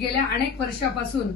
गेल्या अनेक वर्षापासून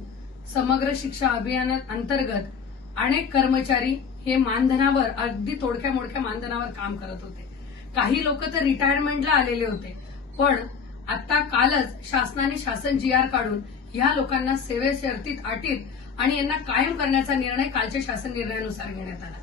समग्र शिक्षा अभियानाअंतर्गत अनेक कर्मचारी हे मानधनावर अगदी थोडक्या मोडक्या मानधनावर काम करत होते. काही लोक तर रिटायरमेंटला आलेले होते. पण आता कालच शासनाने शासन GR काढून या लोकांना सेवे शर्तीत अटीत आणि यांना कायम करण्याचा निर्णय कालच्या शासन निर्णयानुसार घेण्यात आला.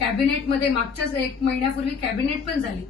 कॅबिनेटमध्ये मागच्याच 1 महिन्यापूर्वी कॅबिनेट पण झाली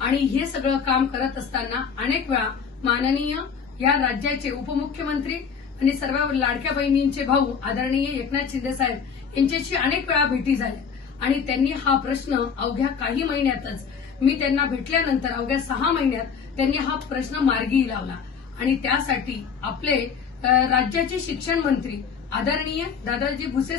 आणि हे सगळं काम करत असताना अनेक वेळा माननीय या राज्याचे उपमुख्यमंत्री आणि सर्व लाडक्या बहिणींचे भाऊ आदरणीय एकनाथ शिंदे साहेब यांच्याशी अनेक वेळा भेटी झाल्या आणि त्यांनी हा प्रश्न अवघ्या काही महिन्यातच मी त्यांना भेटल्यानंतर अवघ्या 6 महिन्यात त्यांनी हा प्रश्न मार्गी लावला आणि त्यासाठी आपले राज्याचे शिक्षण मंत्री आदरणीय दादाजी भुसे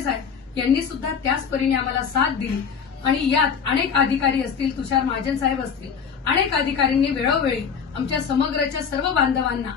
साहेब यांनी सुद्धा त्याच परीने आम्हाला साथ दिली आणि यात अनेक अधिकारी असतील, तुषार महाजन साहेब असतील, अनेक अधिकाऱ्यांनी वेळोवेळी आमच्या समग्रच्या सर्व बांधवांना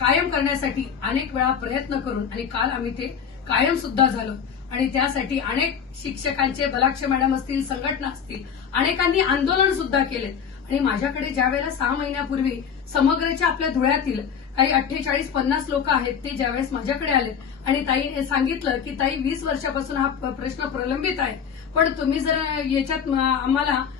कायम करण्यासाठी अनेक वेळा प्रयत्न करून आणि काल आम्ही ते कायम सुद्धा झालो आणि त्यासाठी अनेक शिक्षकांचे बलाक्ष मॅडम असतील, संघटना असतील, अनेकांनी आंदोलन सुद्धा केले आणि माझ्याकडे ज्या वेळेला 6 महिन्यापूर्वी समग्रच्या आपल्या धुळ्यातील काही 48-50 लोक आहेत ते ज्यावेळेस माझ्याकडे आले आणि ताई सांगितलं की ताई 20 वर्षापासून हा प्रश्न प्रलंबित आहे, पण तुम्ही जर याच्यात आम्हाला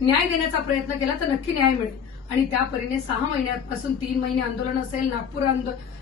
न्याय देण्याचा प्रयत्न केला तर नक्की न्याय मिळेल आणि त्या परीने 6 महिन्यापासून 3 महिने आंदोलन असेल,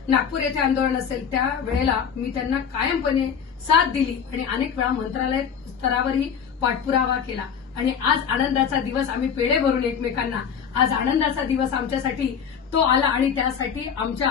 नागपूर येथे आंदोलन असेल, त्या वेळेला मी त्यांना कायमपणे साथ दिली आणि अनेक वेळा मंत्रालय स्तरावरही पाठपुरावा केला आणि आज आनंदाचा दिवस आम्ही पेढे भरून एकमेकांना आज आनंदाचा दिवस आमच्यासाठी तो आला आणि त्यासाठी आमच्या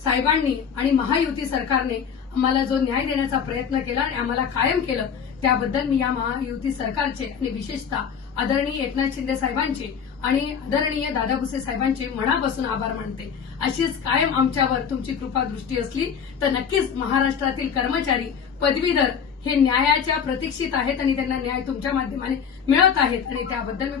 साहेबांनी आणि महायुती सरकारने आम्हाला जो न्याय देण्याचा प्रयत्न केला आणि आम्हाला कायम केलं त्याबद्दल मी या महायुती सरकारचे आणि विशेषतः आदरणीय एकनाथ शिंदे साहेबांचे आणि आदरणीय दादा भुसे साहेबांचे मनापासून आभार मानते. अशीच कायम आमच्यावर तुमची कृपा दृष्टी असली तर नक्कीच महाराष्ट्रातील कर्मचारी पदवीधर हे न्यायाच्या प्रतीक्षित आहेत आणि त्यांना न्याय तुमच्या माध्यमाने मिळत आहेत आणि त्याबद्दल मी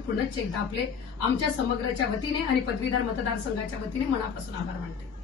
पुन्हा एकदा आपले आमच्या समग्रच्या वतीने आणि पदवीधर मतदारसंघाच्या वतीने मनापासून आभार मानते.